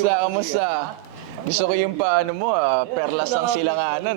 Kamusta? Gusto ko yung paano mo perlas ng silanganan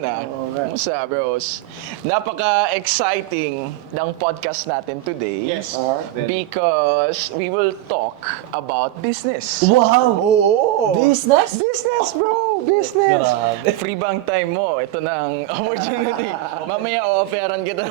Kamusta, bros? Napaka-exciting ng podcast natin today. Yes. Because we will talk about business. Wow! Oo! Business? Business, bro! Business! Grabe. Free bang time mo? Ito na ang opportunity. Mamaya offeran kita.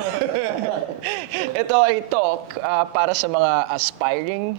Ito ay talk para sa mga aspiring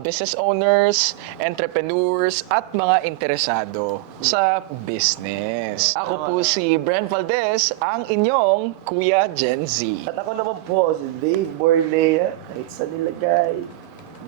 business owners, entrepreneurs, at mga interesado sa business. Ako po si Bren Valdez, ang inyong Kuya Gen Z. At ako naman po, si Dave Borlea. Kahit saan nilagay,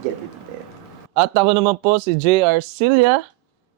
get it there. At ako naman po si JR Cilia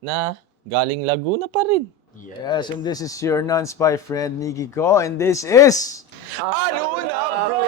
na galing Laguna pa rin. Yes, and this is your non-spy friend, Nikki Ko, and this is... Ano na, bro?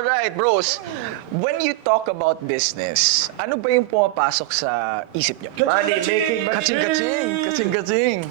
Alright, bros. When you talk about business, ano ba yung pumapasok sa isip niyo? Money making machine. Kaching-kaching.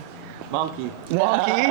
Monkey. Monkey?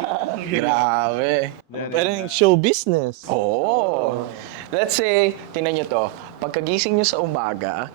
Grabe. Pero yung show business. Oo. Let's say, tingnan nyo to. Pagkagising nyo sa umaga,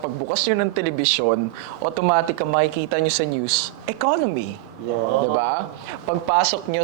pagbukas nyo ng telebisyon, automatic ang makikita nyo sa news, economy. Yeah. Diba? Pagpasok nyo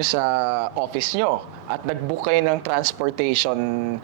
sa office nyo at nag-book kayo ng transportation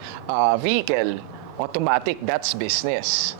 vehicle, automatic, that's business.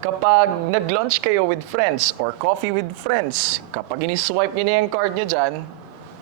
Kapag nag-lunch kayo with friends or coffee with friends, kapag ini-swipe nyo na yung card nyo dyan,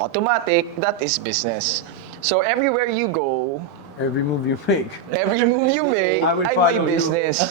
automatic, that is business. So everywhere you go, Every move you make. every move you make I will ay may follow you. business.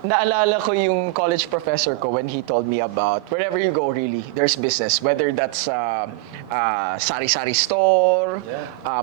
Naalala ko yung college professor ko when he told me about wherever you go really, there's business. Whether that's sari-sari store,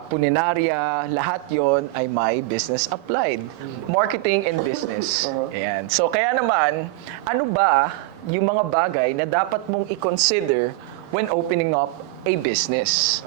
puninarya, lahat yon ay may business applied. Marketing and business. Ayan. So kaya naman, ano ba yung mga bagay na dapat mong i-consider when opening up a business?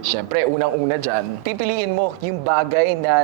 Siyempre, unang-una dyan, pipiliin mo yung bagay na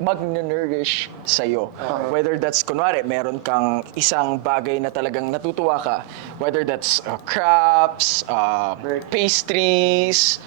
mag-nourish sa'yo. Whether that's, kunwari, meron kang isang bagay na talagang natutuwa ka. Whether that's crafts, pastries,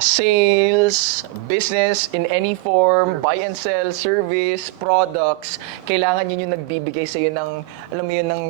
sales, business in any form, buy and sell, service, products, kailangan yun yung nagbibigay sa'yo ng, alam mo yun, ng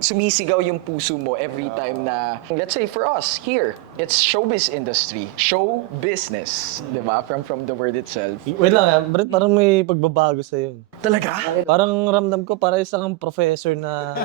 sumisigaw yung puso mo every time na, let's say for us, here, it's showbiz industry, show business, di ba? From the word itself. Wait lang, Brett, parang may pagbabago sa'yo. Talaga? Parang ramdam ko para isang professor na...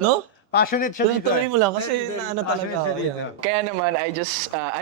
No? Passionate siya dito. Tuloy mo lang kasi naano talaga ako. Kaya naman, I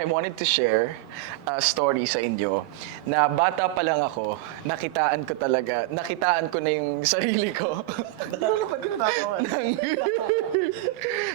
wanted to share a story sa inyo na bata pa lang ako, nakitaan ko na yung sarili ko.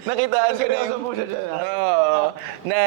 Nakitaan ko na yung...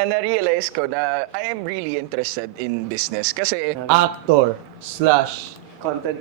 na-realize ko na I am really interested in business kasi Actor / Content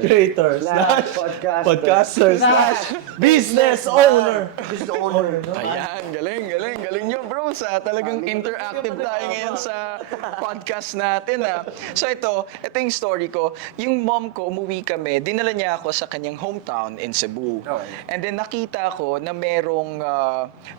creator / podcaster / business owner. Business owner. ayan, galing nyo bro. Talagang interactive tayo ngayon sa podcast natin So ito yung story ko. Yung mom ko, umuwi kami, dinala niya ako sa kanyang hometown in Cebu. And then nakita ko na merong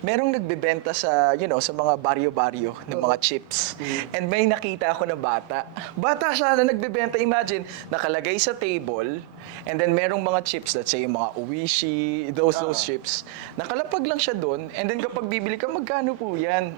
nagbebenta sa mga baryo-baryo ng mga chips. And may nakita ako na bata. Bata siya na nagbebenta. Imagine, nakalagay sa table, and then merong mga chips, let's say yung mga Oishi, those chips. Nakalapag lang siya doon, and then kapag bibili ka, magkano po yan?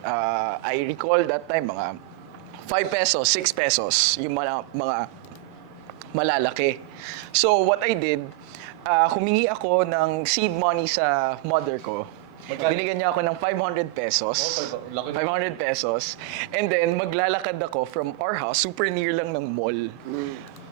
I recall that time, mga 5 pesos, 6 pesos, yung mga malalaki. So what I did, humingi ako ng seed money sa mother ko. Binigyan niya ako ng 500 pesos. 500 pesos. And then maglalakad ako from our house, super near lang ng mall.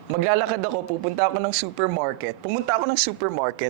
Maglalakad ako, pumunta ako ng supermarket,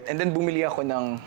and then bumili ako ng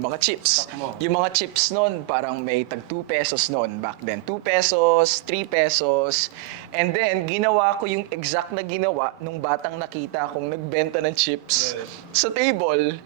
mga chips. Yung mga chips noon, parang may tag 2 pesos noon back then. 2 pesos, 3 pesos. And then, ginawa ko yung exact na ginawa nung batang nakita akong nagbenta ng chips sa table.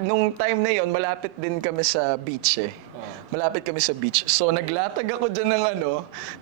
Nung time na yon, malapit din kami sa beach Malapit kami sa beach. So, naglatag ako dyan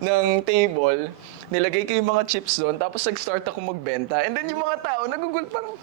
ng table. Nilagay ko yung mga chips doon. Tapos, nag-start ako magbenta. And then, yung mga tao, nagugulat parang,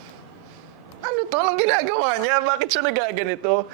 ano to? Anong ginagawa niya? Bakit siya nagaganito?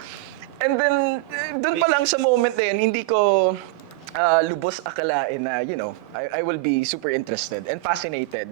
And then, doon pa lang sa moment na yun, hindi ko lubos akalain na, I will be super interested and fascinated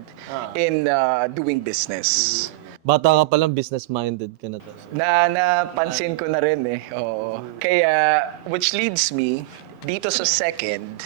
in doing business. Bata ka palang business-minded ka na talaga. Napansin ko na rin eh. Oo. Kaya, which leads me dito sa second,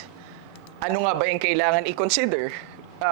ano nga ba yung kailangan i-consider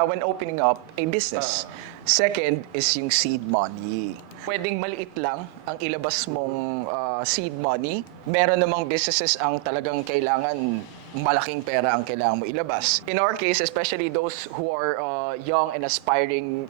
when opening up a business? Second is yung seed money. Pwedeng maliit lang ang ilabas mong seed money. Meron namang businesses ang talagang kailangan malaking pera ang kailangan mo ilabas. In our case, especially those who are young and aspiring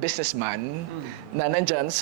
businessman na nandyan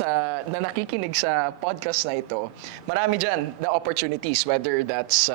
na nakikinig sa podcast na ito, marami dyan na opportunities, whether that's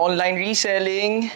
online reselling,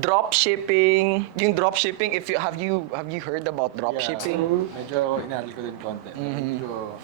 dropshipping. Yung dropshipping, have you heard about dropshipping? Medyo inaral ko din konti. Medyo...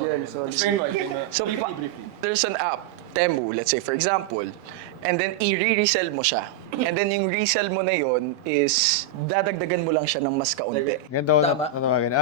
Yan, so, So, there's an app, Temu, let's say for example, and then i-resell mo siya. And then yung resell mo na yon is dadagdagan mo lang siya ng mas kaunti. Ganito ako natawagin.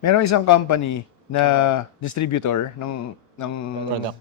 Merong isang company na distributor ng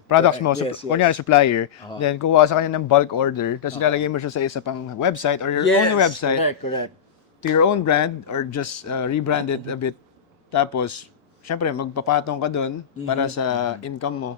products mo. Yes, yes. Kunyari, supplier. Then, kukuha sa kanya ng bulk order. Tapos ilalagay mo siya sa isa pang website or your own website. correct. To your own brand or just rebrand it a bit. Tapos, syempre, magpapatong ka doon para sa income mo.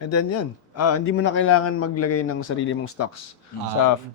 And then yun, hindi mo na kailangan maglagay ng sarili mong stocks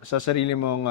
sa sarili mong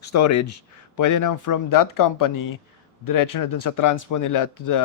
storage. Pwede nang from that company, diretso na dun sa transpo nila to the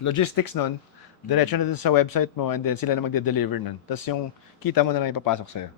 logistics nun, diretso na dun sa website mo, and then sila na magde-deliver nun. Tapos yung kita mo na lang ipapasok sa'yo.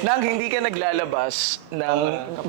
Nang hindi ka naglalabas ng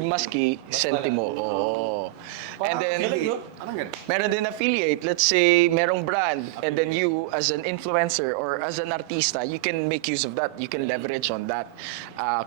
maski sentimo. Oo. And then, meron din affiliate. Let's say, merong brand. And then you, as an influencer or as an artista, you can make use of that. You can leverage on that.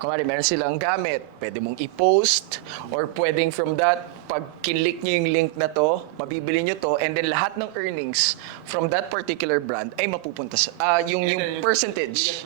Kumari, meron silang gamit. Pwede mong i-post. Or pwedeng from that, pag kinlik nyo yung link na to, mabibili nyo to, and then lahat ng earnings from that particular brand ay mapupunta sa, yung percentage.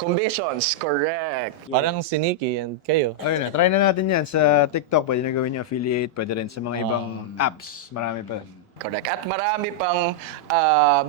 Commissions, correct. Parang si Nikki and kayo. Ayun na, try na natin yan. Sa TikTok, pwede na gawin yung affiliate, pwede rin sa mga ibang apps. Marami pa. Correct. At marami pang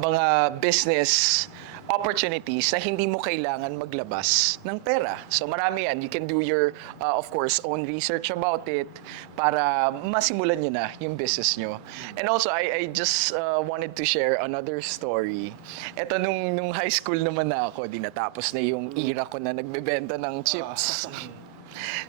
mga business opportunities na hindi mo kailangan maglabas ng pera. So marami yan. You can do your, of course, own research about it para masimulan nyo na yung business nyo. And also, I just wanted to share another story. Ito, nung high school naman na ako, di natapos na yung era ko na nagbebenta ng chips.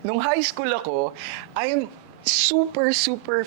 Nung high school ako, I am super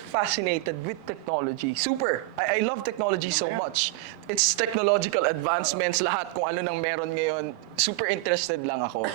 fascinated with technology. Super! I love technology so much. It's technological advancements, lahat kung ano nang meron ngayon. Super interested lang ako.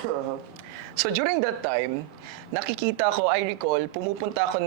So during that time, nakikita ko, I recall, pumupunta ako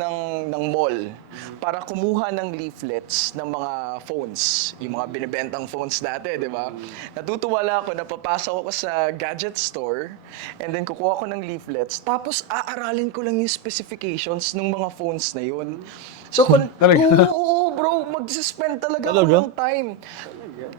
ng mall para kumuha ng leaflets ng mga phones. Yung mga binibentang phones dati, di ba? Natutuwa lang ako, napapasok ako sa gadget store and then kukuha ko ng leaflets. Tapos aaralin ko lang yung specifications ng mga phones na yun. So, oo, bro, mag-spend talaga ako ng time.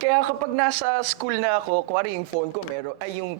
Kaya kapag nasa school na ako, kuwari yung phone ko, yung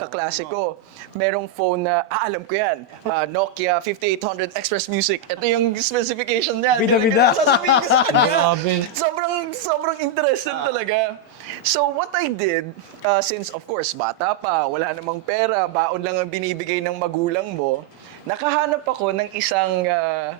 kaklase ko, merong phone na, alam ko yan, Nokia 5800 Express Music. Ito yung specification niya. Bida-bida. Sasabihin ko sa kanya. Grabe. Sobrang interested talaga. So what I did, since of course bata pa, wala namang pera, baon lang ang binibigay ng magulang mo, nakahanap ako ng isang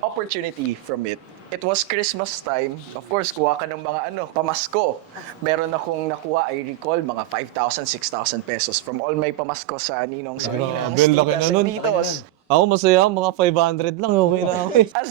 opportunity from it. It was Christmas time. Of course, kuha ka ng mga pamasko. Meron akong nakuha, I recall, mga 5,000, 6,000 pesos from all my pamasko sa ninong, sa ninang, Grabe, laki na titas, nun. and titos. Ako masaya, mga 500 lang, okay na ako eh. As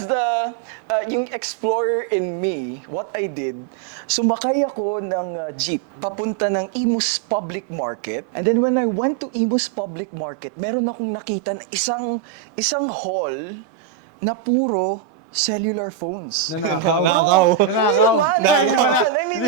yung explorer in me, what I did, sumakay ako ng jeep papunta ng Imus Public Market. And then when I went to Imus Public Market, meron akong nakita na isang hall na puro cellular phones. Nanakaw. I mean,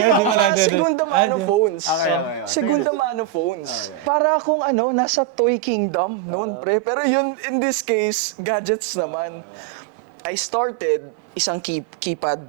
segunda mano phones. Okay. Segunda mano phones. Para akong nasa toy kingdom noon, pre. Pero yun, in this case, gadgets naman. I started isang keypad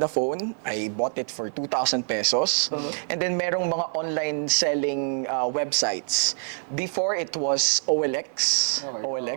na phone. I bought it for 2,000 pesos. And then merong mga online selling websites. Before it was OLX.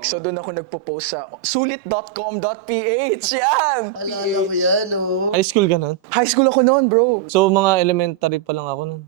So doon ako nagpo-post sa sulit.com.ph. Yan! Alala ko yan, oh. High school ka nun? High school ako noon, bro. So, mga elementary pa lang ako nun.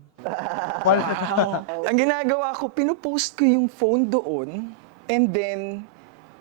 Ang ginagawa ko, pinupost ko yung phone doon, and then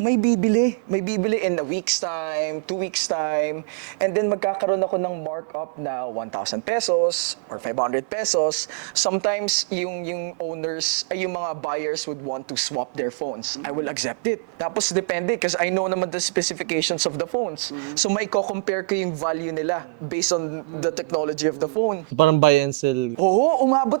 may bibili in a week's time, 2 weeks time, and then magkakaroon ako ng markup na 1,000 pesos or 500 pesos. Sometimes yung owners, ay yung mga buyers would want to swap their phones. I will accept it. Tapos depende because I know naman the specifications of the phones. So may ko-compare ko yung value nila based on the technology of the phone. So, parang buy and sell. Oo, umabot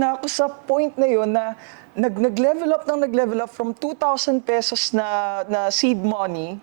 na ako sa point na yun na nag-level up from 2,000 pesos na seed money.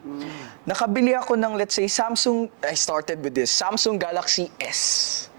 Nakabili ako ng, let's say, I started with this, Samsung Galaxy S.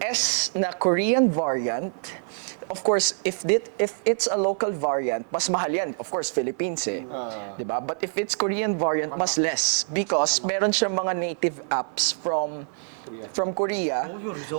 S na Korean variant. Of course, if it's a local variant, mas mahal yan. Of course, Philippines eh. Diba? But if it's Korean variant, mas less. Because meron siya mga native apps from Korea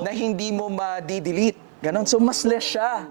na hindi mo ma-delete. Ganon. So, mas less siya.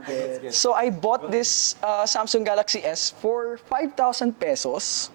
So, I bought this Samsung Galaxy S for 5,000 pesos.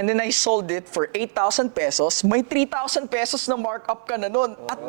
And then I sold it for 8,000 pesos. May 3,000 pesos na markup ka na nun. At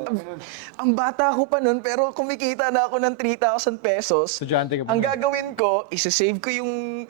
ang bata ko pa nun, pero kumikita na ako ng 3,000 pesos. Estudyante ka pa Ang nun. gagawin ko, isa-save ko yung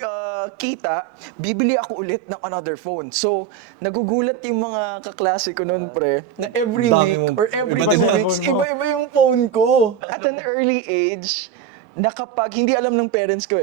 kita, bibili ako ulit ng another phone. So, nagugulat yung mga kaklase ko nun, pre, na every Dami week mong- or every iba't 2 ibang weeks, phone mo. iba-iba yung phone ko. At an early age, hindi alam ng parents ko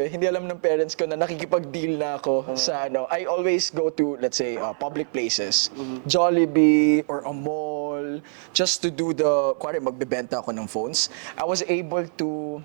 na nakikipag-deal na ako sa I always go to, let's say, public places, Jollibee or a mall, just to do kuwari magbebenta ako ng phones. I was able to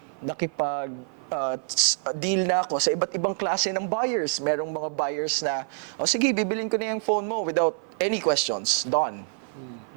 deal na ako sa iba't ibang klase ng buyers. Merong mga buyers na, sige, bibilin ko na yung phone mo without any questions. Done.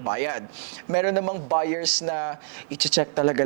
Bayad. Meron namang buyers na i-check talaga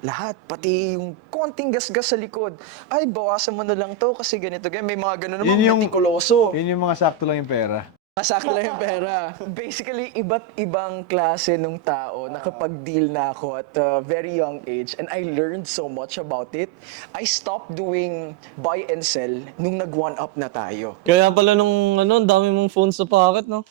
lahat, pati yung konting gasgas sa likod. Ay, bawasan mo na lang to kasi ganito. May mga ganun namang metikuloso. Yun yung mga sakto lang yung pera. Masakto lang yung pera. Basically, iba't ibang klase ng tao nakapag-deal na ako at a very young age and I learned so much about it. I stopped doing buy and sell nung nag-one up na tayo. Kaya pala nung ang dami mong phones sa pocket, no?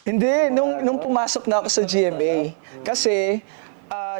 Hindi, nung pumasok na ako sa GMA, kasi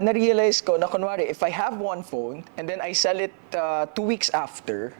na-realize ko na kunwari, if I have one phone and then I sell it 2 weeks after,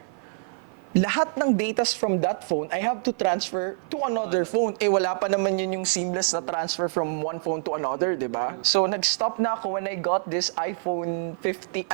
lahat ng datas from that phone, I have to transfer to another phone. Wala pa naman yun yung seamless na transfer from one phone to another, di ba? So, nag-stop na ako when I got this iPhone 5S.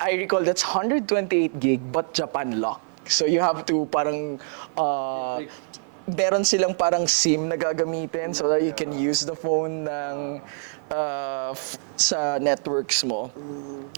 I recall that's 128 gig but Japan lock. So, you have to parang meron silang parang SIM na gagamitin so that you can use the phone ng sa networks mo.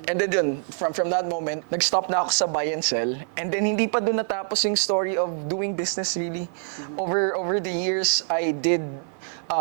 And then yun, from that moment, nag-stop na ako sa buy and sell. And then hindi pa doon natapos yung story of doing business really. Over the years, I did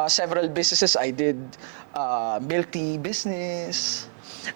several businesses. I did milk tea business.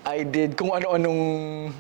I did kung ano-anong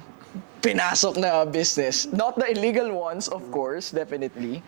pinasok na business. Not the illegal ones, of course, definitely.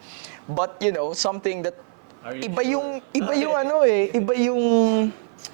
But something that iba yung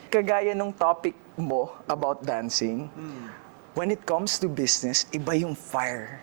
kagaya ng topic mo about dancing. When it comes to business, iba yung fire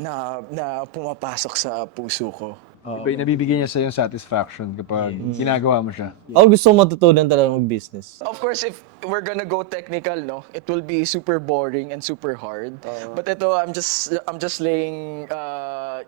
na pumapasok sa puso ko. Iba yung nabibigyan niya sa yung satisfaction kapag ginagawa mo siya. Ako gusto ko matutunan talaga mag-business. Of course, if we're gonna go technical, it will be super boring and super hard. But ito, I'm just laying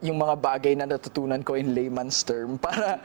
yung mga bagay na natutunan ko in layman's term para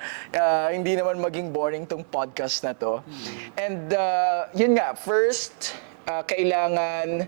hindi naman maging boring tong podcast na to. And yun nga, first, kailangan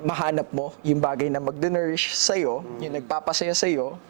mahanap mo yung bagay na mag-nourish sa'yo, yung nagpapasaya sa'yo.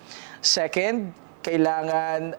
Second, kailangan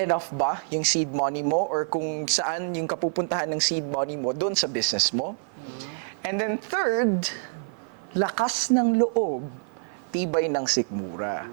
enough ba yung seed money mo or kung saan yung kapupuntahan ng seed money mo doon sa business mo. And then third, lakas ng loob, tibay ng sikmura.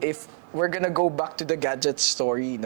If we're gonna go back to the gadget story,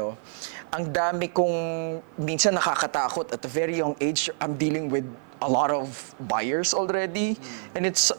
ang dami kong minsan nakakatakot at a very young age. I'm dealing with a lot of buyers already, and it's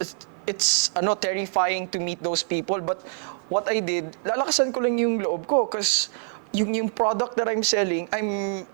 terrifying to meet those people. But what I did, lalakasan ko lang yung loob ko because yung product that I'm selling, I'm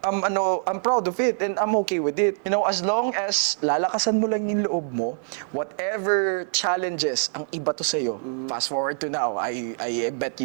proud of it and I'm okay with it. As long as lalakasan mo lang yung loob mo, whatever challenges ang iba to sa'yo, fast forward to now, I bet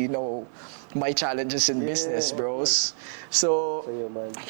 my challenges in business, bros. So,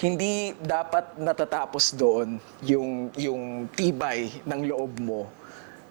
hindi dapat natatapos doon yung tibay ng loob mo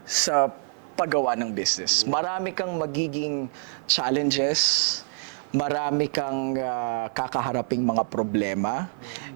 sa paggawa ng business. Marami kang magiging challenges, marami kang kakaharaping mga problema,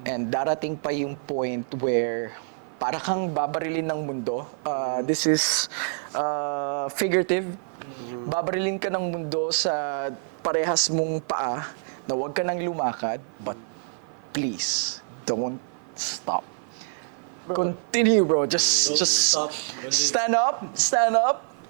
and darating pa yung point where para kang babarilin ng mundo. This is figurative. Babarilin ka ng mundo sa parehas mong paa na huwag ka nang lumakad, but please, don't stop. Continue, bro. Just stand up,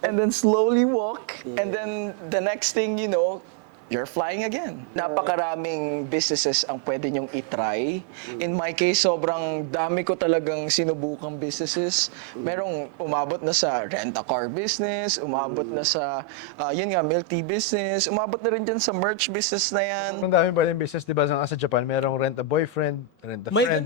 and then slowly walk, and then the next thing you know, you're flying again. Napakaraming businesses ang pwede nyong itry. In my case, sobrang dami ko talagang sinubukang businesses. Merong umabot na sa rent-a-car business, umabot na sa, yun nga, milk tea business, umabot na rin dyan sa merch business na yan. Ang dami pa rin business, di ba, sa Japan, merong rent a boyfriend, rent a May friend.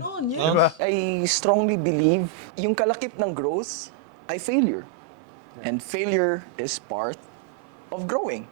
ganun, yes. Di ba? I strongly believe yung kalakip ng growth ay failure. And failure is part of growing.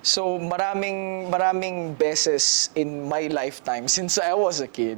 So maraming beses in my lifetime since I was a kid,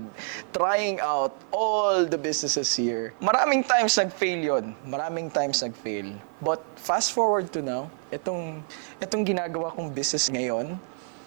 trying out all the businesses here. Maraming times nag-fail yun. Maraming times nag-fail. But fast forward to now, itong ginagawa kong business ngayon,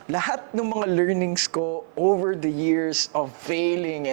lahat ng mga learnings ko over the years of failing,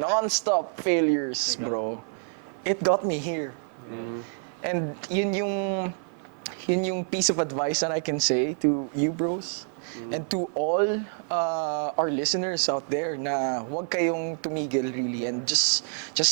non-stop failures, bro, it got me here. And yun yung piece of advice that I can say to you, bros, and to all our listeners out there na huwag kayong tumigil really and just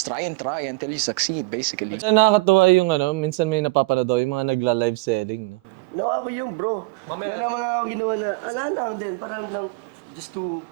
try until you succeed, basically. Kaya nakakatuwa yung minsan may napapanood ako yung mga nagla-live selling. No? No, ako yung bro. Yan ang mga ako ginawa na, lang din, parang lang, just to,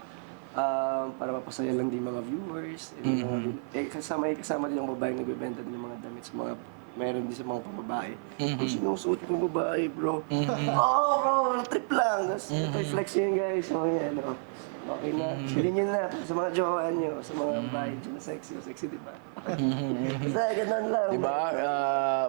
para mapasaya lang din mga viewers. And kasama din yung babae nagbebenta din ng mga damit sa mga, meron din sa mga pambabae. Kung sinusuot yung babae, bro. Oo, bro, trip lang. Tapos, ito flex yun, guys. So, yan, okay na. Bilhin nyo na sa mga jowa nyo, sa mga babae dyan na sexy, di ba? Basta, ganun lang. Diba?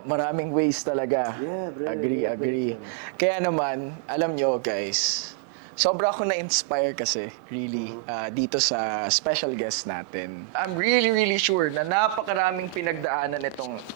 Maraming ways talaga. Yeah, bro. Agree. Kaya naman, alam nyo guys, sobra ako na-inspire kasi, really, dito sa special guest natin. I'm really sure na napakaraming pinagdaanan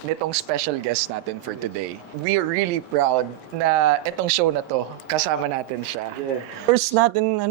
nitong special guest natin for today. We are really proud na itong show na to, kasama natin siya. Yeah. First natin,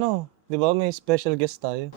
di ba, may special guest tayo.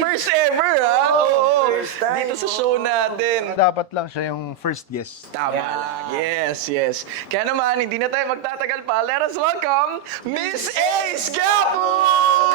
First ever, ha? Oo. First time, Dito sa show natin. Dapat lang siya yung first guest. Tama lang. Yes. Kaya naman, hindi na tayo magtatagal pa. Let us welcome Miss Ace Gapu!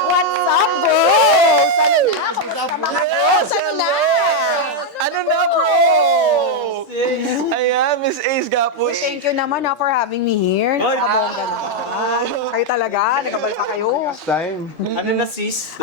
What's up, bro? Sana na? Kamusta mga bro? Sana na? Ano na, bro? Ayan, Miss Ace Gapu. Thank you naman for having me here. Nakabongga naman. Kayo talaga, nagabalik pa kayo. Last time. Ano na, sis?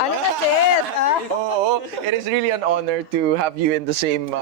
Oo, it is really an honor to have you in the same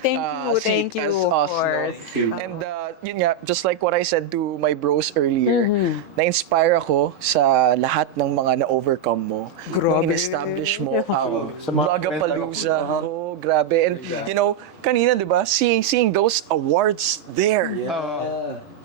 Thank seat you, as of us. course. No? And yun nga, just like what I said to my bros earlier, na-inspire ako sa lahat ng mga na-overcome mo. Grabe. In-establish mo ang Sa mga Blogapalooza. Oh, grabe. And you know, kanina, di ba, seeing those awards there.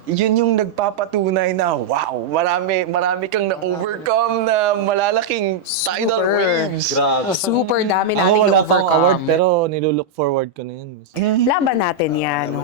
Yun yung nagpapatunay na, wow, marami kang na-overcome na malalaking tidal waves. Super dami Ako nating wala pang award, na-overcome. pero nilulook forward ko na yun. Laban natin yan.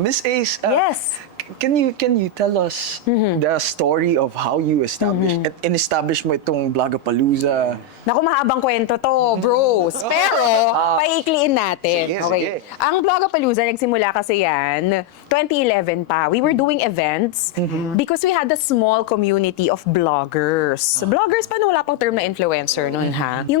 Miss Ace, Yes. can you tell us the story of how you established mo itong Blogapalooza? Naku, mahabang kwento to, bros. Pero, paikliin natin. Sige, Okay. sige. Ang Blogapalooza, nagsimula kasi yan, 2011 pa. We were doing events because we had a small community of bloggers. Bloggers pa wala pang term na influencer nun, ha? Yung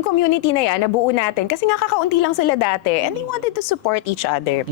community na yan, nabuo natin kasi nga kakaunti lang sila dati and they wanted to support each other.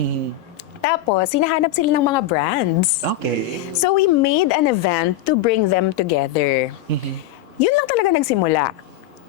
Tapos, hinahanap sila ng mga brands. Okay. So we made an event to bring them together. Yun lang talaga nagsimula.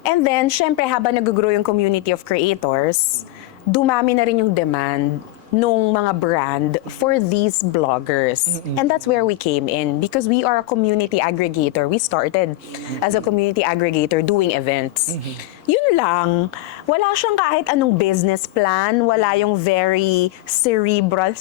And then, syempre, habang nag-grow yung community of creators, dumami na rin yung demand nung mga brand for these bloggers. And that's where we came in because we are a community aggregator. We started as a community aggregator doing events. Yun lang. Wala siyang kahit anong business plan. Wala yung very cerebral.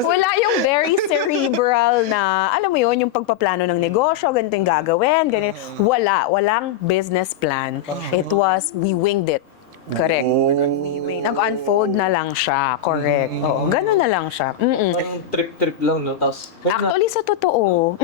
Wala yung very cerebral na, alam mo yun, yung pagpaplano ng negosyo, ganito yung gagawin, ganito. Walang business plan. It was, we winged it. Correct. Nag-unfold na lang siya. Correct. Oo, ganun na lang siya. Parang trip-trip lang, no? Tapos, Actually, sa totoo,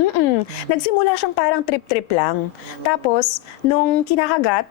nagsimula siyang parang trip-trip lang. Tapos, nung kinakagat,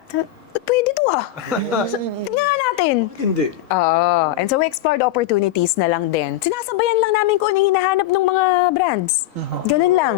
pwede to tingnan nga natin. hindi. And so we explored opportunities na lang din. Sinasabayan lang namin kung ano yung hinahanap ng mga brands. Ganun lang.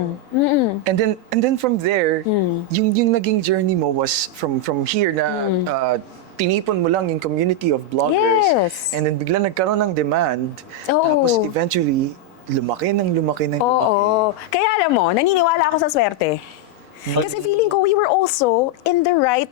And then from there, yung naging journey mo was from here na tinipon mo lang yung community of bloggers. Yes. And then bigla nagkaroon ng demand. Oo. Tapos eventually, lumaki ng lumaki. Oo. Kaya alam mo, naniniwala ako sa swerte. Kasi feeling ko we were also in the right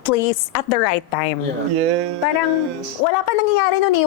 place at the right time. Yeah. Parang wala pa nangyayari nun eh.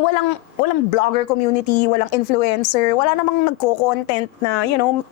Walang blogger community, walang influencer, wala namang nagko-content na,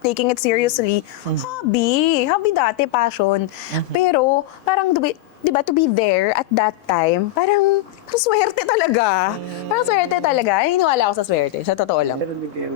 taking it seriously. Hobby dati, passion. Pero parang to be there at that time, parang swerte talaga. Parang swerte talaga. Naniniwala ako sa swerte, sa totoo lang. Pero din kayo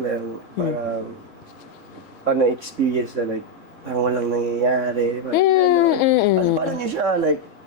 parang na-experience na like, parang walang nangyayari.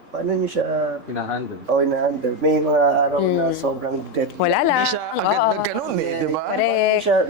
Paano niyo siya Pinahandle. ina-handle? May mga araw na sobrang dead. Wala lang. Hindi siya agad Oo. na ganun di ba? Paano siya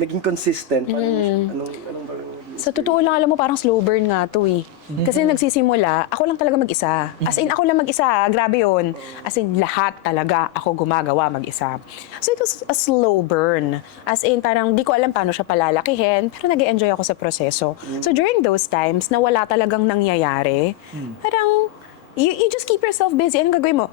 naging consistent? Paano niyo siya, anong parang... Sa totoo lang, alam mo, parang slow burn nga to eh. Kasi nagsisimula, ako lang talaga mag-isa. As in, ako lang mag-isa, grabe yun. As in, lahat talaga ako gumagawa mag-isa. So it was a slow burn. As in, parang di ko alam paano siya palalakihin, pero nag-enjoy ako sa proseso. So during those times na wala talagang nangyayari, parang you just keep yourself busy. Anong gagawin mo?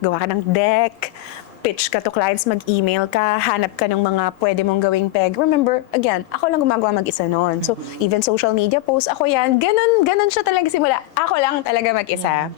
Gawa ka ng deck, pitch ka to clients, mag-email ka, hanap ka ng mga pwede mong gawing peg. Remember, again, ako lang gumagawa mag-isa noon. So, even social media posts, ako yan. Ganon siya talaga simula. Ako lang talaga mag-isa.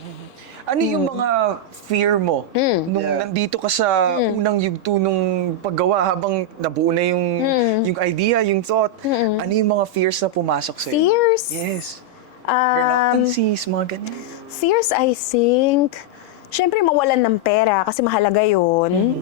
Ano yung mga fear mo nung nandito ka sa unang yugto nung paggawa habang nabuo na yung idea, yung thought? Ano yung mga fears na pumasok sa'yo? Fears? Yes. Reluctancies, mga ganyan. Fears, I think, syempre mawalan ng pera kasi mahalaga yun.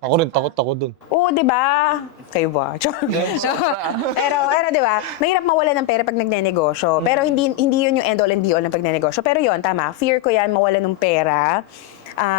Ako rin, takot ako dun. Oo, di ba? Kayo ba? pero di ba? Mahirap mawalan ng pera pag nagnenegosyo. Pero hindi yun yung end all and be all ng pagnenegosyo. Pero yun, tama. Fear ko yan, mawalan ng pera.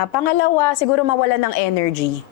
Pangalawa, siguro mawalan ng energy.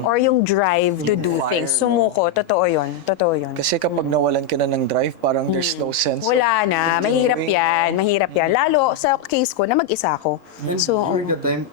Or yung drive to do things. Sumuko. Totoo yun. Kasi kapag nawalan ka na ng drive, parang there's no sense. Wala na. Mahirap yan. Lalo sa case ko na mag-isa ako. So, During that time,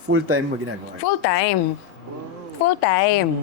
full-time mo ginagawa. Full-time.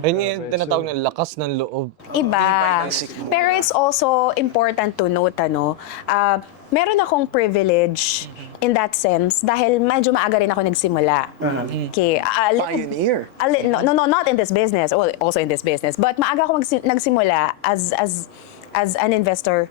Ayun yung tinatawag na lakas ng loob. Iba. Pero it's also important to note, meron akong privilege in that sense dahil medyo maaga rin ako nagsimula. Okay. Pioneer. No, not in this business. Well, also in this business. But maaga ako nagsimula as an investor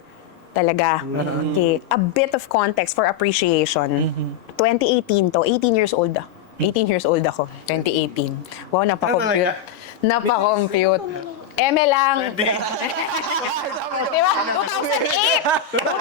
talaga. Okay. A bit of context for appreciation. 2018 to, 18 years old. 18 years old ako, 2018. Wow, napakompute. Napakompute. Eme lang. Di ba?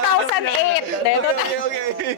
2008.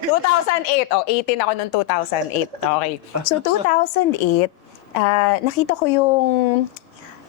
2008. Oh, 18 ako noong 2008. Okay. So, 2008, nakita ko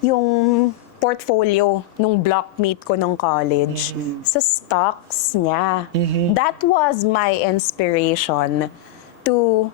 yung portfolio nung blockmate ko nung college sa stocks niya. That was my inspiration to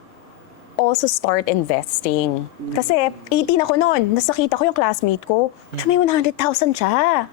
also start investing. Kasi 18 ako noon, nakita ko yung classmate ko, may 100,000 siya.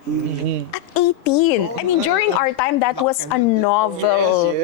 At 18. I mean, during our time, that was a novel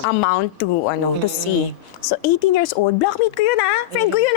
amount to see. So, 18 years old, blockmate ko yun friend ko yun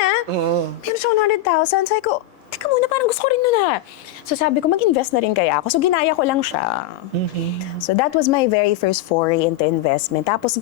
meron siya 100,000. Sabi ko, teka muna, parang gusto ko rin nun So sabi ko, mag-invest na rin kaya ako. So ginaya ko lang siya. So that was my very first foray into investment. Tapos,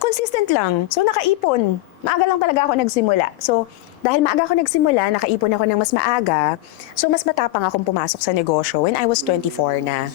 consistent lang. So, nakaipon. Maaga lang talaga ako nagsimula. So, dahil maaga ako nagsimula, nakaipon ako ng mas maaga, so mas matapang akong pumasok sa negosyo when I was 24 na.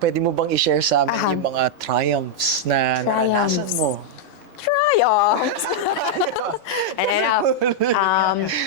Pwede mo bang i-share sa amin yung mga triumphs na naranasan mo? Triumphs!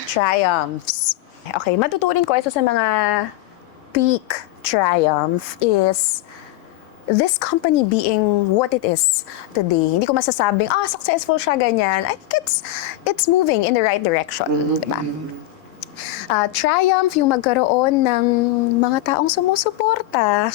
Triumphs. Okay, matuturing ko isa sa mga peak triumph is this company being what it is today. Hindi ko masasabing, successful siya, ganyan. I think it's moving in the right direction, di ba? Triumph yung magkaroon ng mga taong sumusuporta.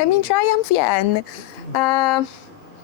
I mean, triumph yan.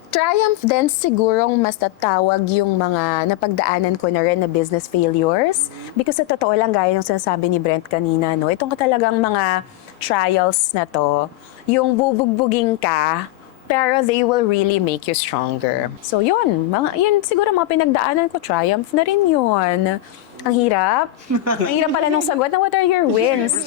Triumph din sigurong mas tatawag yung mga napagdaanan ko na rin na business failures. Because sa totoo lang, gaya ng sinasabi ni Brent kanina, no, itong talagang mga trials na to, yung bubugbugin ka, pero they will really make you stronger. So yun, yun siguro mga pinagdaanan ko, triumph na rin yun. Ang hirap. Ang hirap pala nung sagot na what are your wins,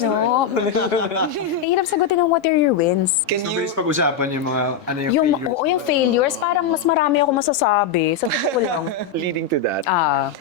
no? Ang hirap sagutin ng what are your wins. Can So, you... please pag-usapan yung mga, ano yung Yung, failures. oo, yung failures, parang mas marami ako masasabi. Sa totoo lang. Leading to that, Ah,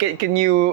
can you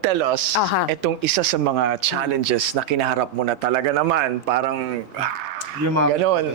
tell us Aha. itong isa sa mga challenges na kinaharap mo na talaga naman, parang Yung mga, ganon.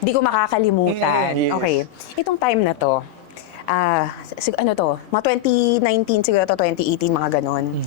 di ko makakalimutan. Yes. Okay. Itong time na to, ano to, mga 2019 siguro to, 2018, mga ganon.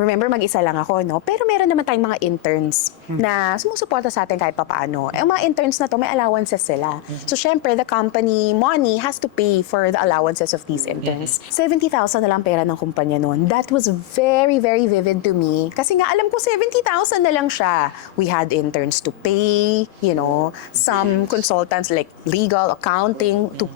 Remember, mag-isa lang ako, no? Pero meron naman tayong mga interns na sumusuporta sa atin kahit papaano. Eh, ang mga interns na to, may allowances sila. So, syempre, the company money has to pay for the allowances of these interns. 70,000 na lang pera ng kumpanya noon. That was very, very vivid to me. Kasi nga, alam ko, 70,000 na lang siya. We had interns to pay, you know, some consultants like legal, accounting to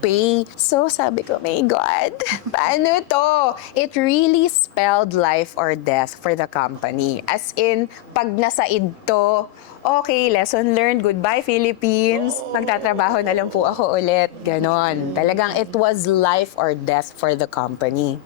pay. So, sabi ko, my God, paano to? It really spelled life or death for the company. As in, pag nasaid to, okay, lesson learned, goodbye Philippines, magtatrabaho na lang po ako ulit. Ganon. Talagang it was life or death for the company.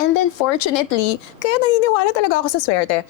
And then fortunately, kaya naniniwala talaga ako sa swerte.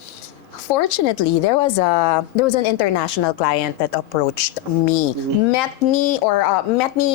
Fortunately, there was an international client that approached me, met me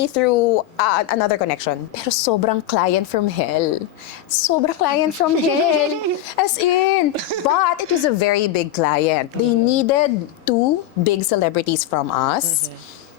through another connection. Pero sobrang client from hell. Sobrang client from hell. As in, but it was a very big client. They needed 2 big celebrities from us.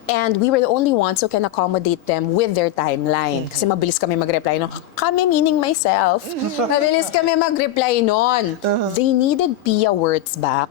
And we were the only ones who can accommodate them with their timeline. Kasi mabilis kami mag-reply nun. Kami, meaning myself. Mabilis kami mag-reply nun. They needed Pia Wurtzbach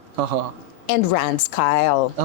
and Rance Kyle.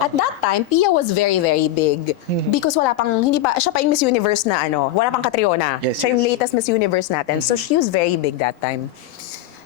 At that time, Pia was very, very big. Because siya pa yung Miss Universe na wala pang Catriona. Yes, Siya yung yes. latest Miss Universe natin. So she was very big that time.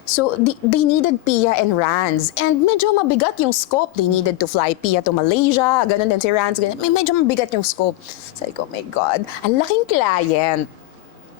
So, they needed Pia and Rans. And medyo mabigat yung scope. They needed to fly Pia to Malaysia. Ganon din si Rans. Ganon. Medyo mabigat yung scope. Sabi ko, oh my God, ang laking client.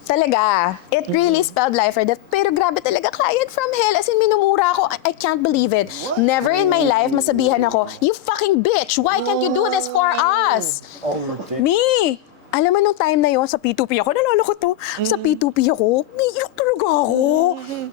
Talaga. It really spelled life or death. Pero grabe talaga, client from hell. As in, minumura ako. I can't believe it. Never in my life masabihan ako, you fucking bitch, why can't you do this for us? Me! Alam mo nung time na yon sa P2P ako, nalala ko to, sa P2P ako, umiiyak talaga ako.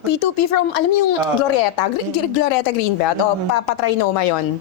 P2P from, alam mo yung Glorieta, Glorieta Greenbelt, o Patrinoma yun.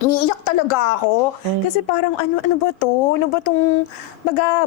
Umiiyak talaga ako. Kasi parang, ano ba to? Ano ba tong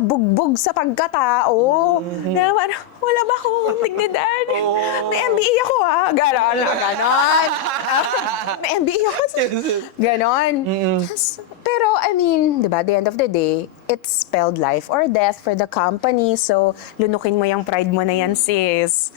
bugbog sa pagkatao? Na parang, wala ba akong dignidad? May MBA ako Ganon. May MBA ako. Ganon. Pero, I mean, di ba, at the end of the day, it spelled life or death for the company. So, lunukin mo yung pride mo na yan, sis.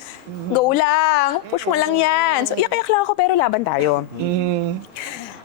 Go lang. Push mo lang yan. So, iyak-iyak lang ako, pero laban tayo.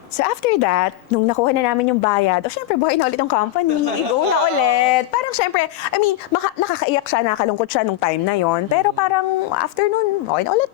So after that, nung nakuha na namin yung bayad, syempre, buhay na ulit yung company, go na ulit. Parang syempre, I mean, nakakaiyak siya, nakakalungkot siya nung time na yon. Pero parang after nun, okay na ulit.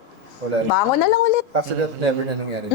Bangon na lang ulit. after that, never na nangyari.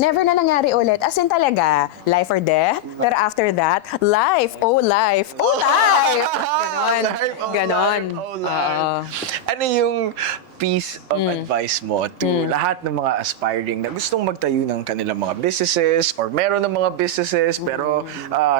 Never na nangyari ulit. As in talaga, life or death. Pero after that, life, oh life, oh life. Ganon. Life, oh Ganon. life, oh life. Ano yung piece of advice mo to lahat ng mga aspiring na gustong magtayo ng kanilang mga businesses or meron ng mga businesses pero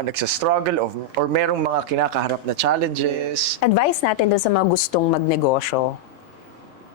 nagsastruggle or merong mga kinakaharap na challenges? Advice natin dun sa mga gustong magnegosyo.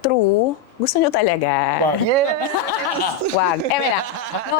True, gusto nyo talaga. Yeah! Wag. No,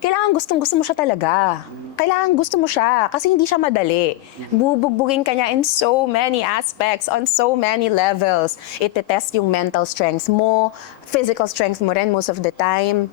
kailangan gustong-gusto mo siya talaga. Kailangan gusto mo siya kasi hindi siya madali. Bubugbugin ka niya in so many aspects, on so many levels. Ite-test yung mental strength mo, physical strength mo rin most of the time.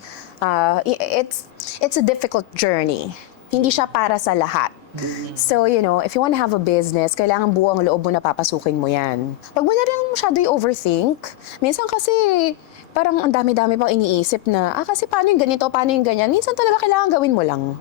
It's a difficult journey. Hindi siya para sa lahat. So, you know, if you want to have a business, kailangan buo ang loob mo na papasukin mo yan. Pag mo na rin masyado i-overthink, minsan kasi parang ang dami-dami pang iniisip na, kasi paano yung ganito, paano yung ganyan. Minsan talaga kailangan gawin mo lang.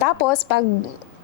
Tapos, pag,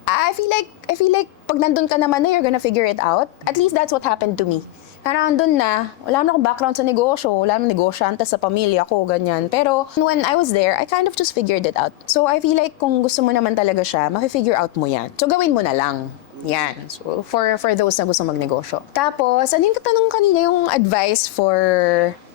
I feel like pag nandun ka naman na, you're gonna figure it out. At least that's what happened to me. Parang andun na, wala na akong background sa negosyo, wala na negosyante sa pamilya ko, ganyan. Pero when I was there, I kind of just figured it out. So I feel like kung gusto mo naman talaga siya, mafi-figure out mo yan. So gawin mo na lang. Yan. So, for those na gusto magnegosyo. Tapos, ano yung tanong kanina, yung advice for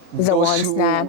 the Those ones who na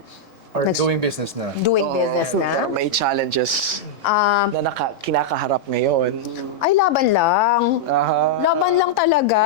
Or Nags- doing business na. doing business na? May challenges Um, na kinakaharap ngayon. Ay, laban lang. Aha. Laban lang talaga.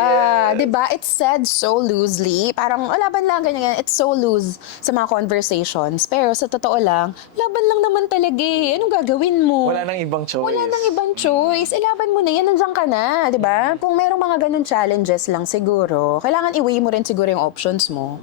'Di ba? It's said so loosely. Parang, laban lang, ganyan. It's so loose sa mga conversations. Pero sa totoo lang, laban lang naman talaga eh. Anong gagawin mo? Wala nang ibang choice. Wala nang ibang choice. Laban mo na yan. Nandiyan ka na. 'Di ba? Kung merong mga ganun challenges lang siguro, kailangan i-weigh mo rin siguro yung options mo.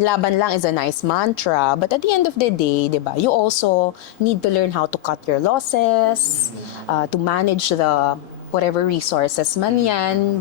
Laban lang is a nice mantra, but at the end of the day, 'di ba? You also need to learn how to cut your losses, to manage the whatever resources man 'yan.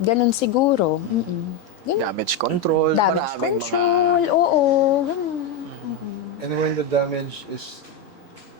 Ganun siguro. Ganun. Damage control. Damage maraming control. Oo. Ganun. And when the damage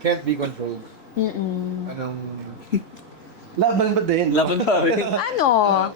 can't be controlled, anong... Laban ba din? Laban pa rin. Ano?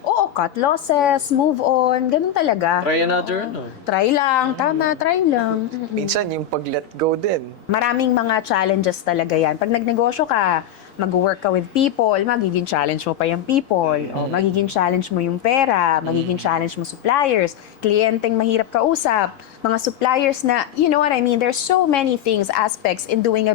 Oo, cut losses, move on. Ganun talaga. Try another, no? Try lang. Tama, try lang. Minsan yung pag-let go din. Maraming mga challenges talaga yan. Pag nagnegosyo ka, mag-work ka with people, magiging challenge mo pa yung people. O, magiging challenge mo yung pera, magiging challenge mo suppliers, kliyenteng mahirap kausap, mga suppliers na, you know what I mean? There's so many things, aspects in doing a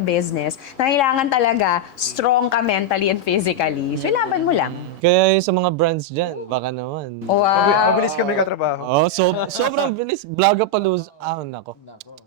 business na kailangan talaga strong ka mentally and physically. So, ilaban mo lang. Kaya yung sa mga brands dyan, baka naman. Wow. Mabilis kami katrabaho. Oh, sobrang bilis. Vlogapalooza. Nako.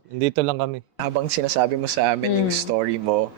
Dito lang kami. Habang sinasabi mo sa amin yung story mo,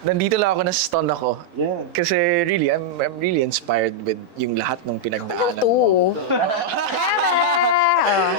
nandito lang ako, na-stun ako. Yeah. Kasi really, I'm really inspired with yung lahat ng pinagdaanan mo. Ito.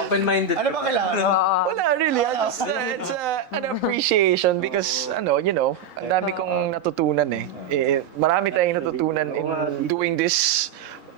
Open-minded. Ano ba kailangan? Wala, really. It's an appreciation because, you know, ang dami kong natutunan marami tayong natutunan in doing this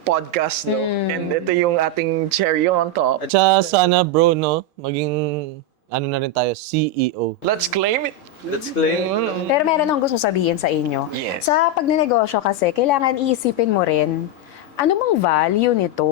podcast, no? And ito yung ating cherry on top. At saka sana, bro, no? Maging, na rin tayo, CEO. Let's claim it. Let's claim. Pero meron akong gusto sabihin sa inyo. Yes. Sa pagnenegosyo kasi, kailangan iisipin mo rin, ano bang value nito?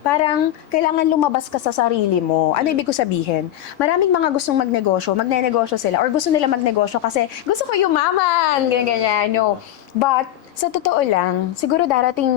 Parang kailangan lumabas ka sa sarili mo. Ano ibig ko sabihin? Maraming mga gustong magnenegosyo sila, or gusto nila magnegosyo kasi gusto ko yumaman, ganyan-ganyan, no? But, sa totoo lang, siguro darating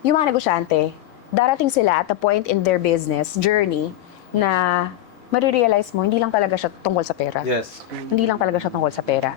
yung mga negosyante, darating sila at a point in their business journey na marirealize mo, hindi lang talaga siya tungkol sa pera. Yes. Hindi lang talaga siya tungkol sa pera.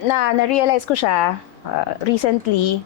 Na-realize ko siya recently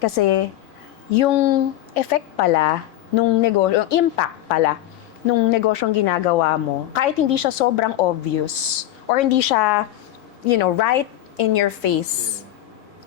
kasi yung effect pala nung negosyo, yung impact pala nung negosyong ginagawa mo, kahit hindi siya sobrang obvious or hindi siya, right in your face,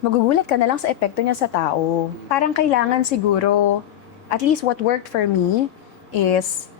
magugulat ka na lang sa epekto niya sa tao. Parang kailangan siguro, at least what worked for me is,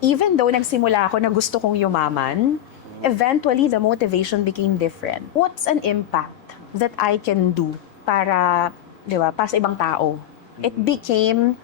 even though nagsimula ako na gusto kong yumaman, eventually the motivation became different. What's an impact that I can do para, di ba, para sa ibang tao? It became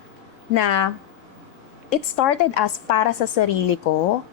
na, it started as para sa sarili ko,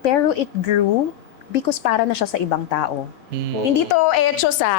pero it grew because para na siya sa ibang tao. Hindi to echo sa,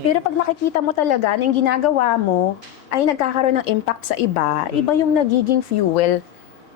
pero pag makikita mo talaga na yung ginagawa mo ay nagkakaroon ng impact sa iba, iba yung nagiging fuel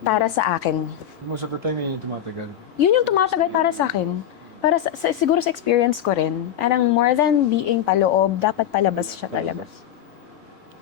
para sa akin. Most of the time, yun yung tumatagal. Yun yung tumatagal para sa akin. Para siguro sa experience ko rin. Parang more than being paloob, dapat palabas siya talaga.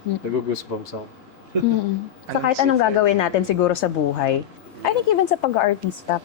Nag-goosebumps ako. So kahit anong gagawin natin siguro sa buhay, I think even sa pag-artista,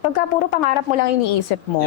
pagka puro pangarap mo lang iniisip mo,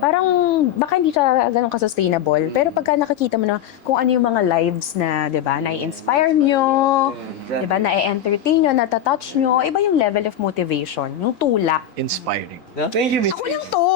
parang baka hindi siya ganun ka-sustainable. Pero pagka nakikita mo na kung ano yung mga lives na, di ba, na-inspire nyo, di ba, na-entertain nyo, natatouch nyo, iba yung level of motivation, yung tulak. Inspiring. Thank you, Miss. Ako lang to!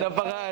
napaka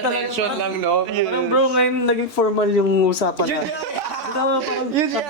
Attention lang, no? Parang bro, ngayon naging formal yung usapan na. Yun siya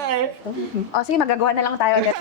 O sige, magagawa na lang tayo ulit.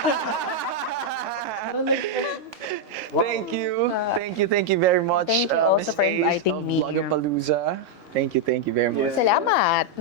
Thank you very much. Thank you also Miss for Ace inviting of me. Vlogapalooza. Thank you very much. Salamat!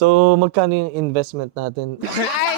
So, magkano yung investment natin? Ay,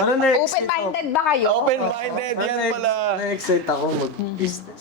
Parang open-minded ba kayo? Open-minded, yan pala. Na-excite ako mag-business.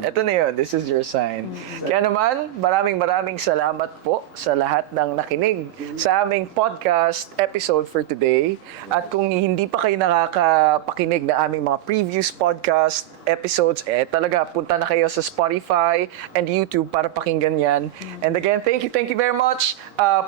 Ito na yun, this is your sign. Kaya naman, maraming salamat po sa lahat ng nakinig sa aming podcast episode for today. At kung hindi pa kayo nakakapakinig na aming mga previous podcast episodes, talaga, punta na kayo sa Spotify and YouTube para pakinggan yan. And again, thank you very much.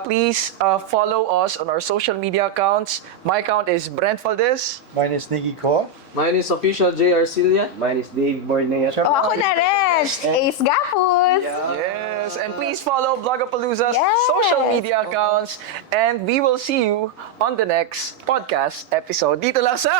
Please follow us on our social media accounts. My account is Brent Valdez. Mine is Nicky Ko. Mine is official JR Cilia. Mine is Dave Bornea. Oh, ako na rin! Ace Gapus! Yes, and please follow Vlogapalooza's Yes. social media accounts. And we will see you on the next podcast episode. Dito lang sa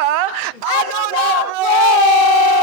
Ano Na Bro!